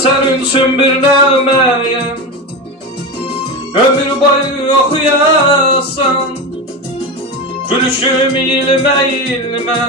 Senin üçün bir nəğməyim, ömür boyu oxuyasan, gülüşüm ilmə ilmə,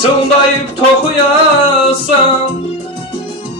çıldayıb toxuyasan.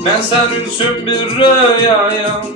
Mən sənin üçün bir röyayım,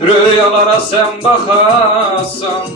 röyalara sən baxasan,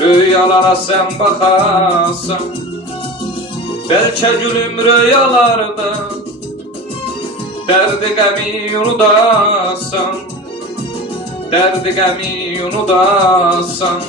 röyalara sən baxasan. Bəlkə gülüm röyalarda derdi qəmi unudasan, derdi qəmi unudasan.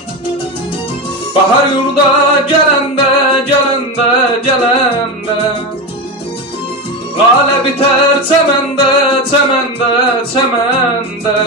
Bahar yurda gələndə, gələndə, gələndə, lalə bitər çəməndə, çəməndə, çəməndə.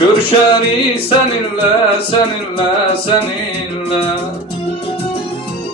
Görüşərik səninlə, səninlə, səninlə.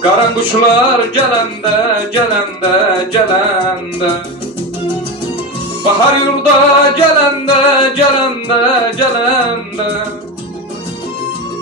Qaran quşlar gələndə, gələndə, gələndə. Bahar yurda gələndə, gələndə, gələndə,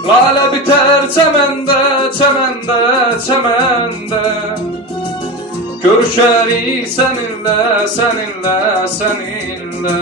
lalə bitər çəməndə, çəməndə, çəməndə. Görüşərik səninlə, səninlə, səninlə.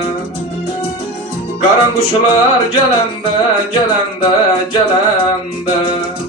Qaran quşlar gələndə, gələndə, gələndə.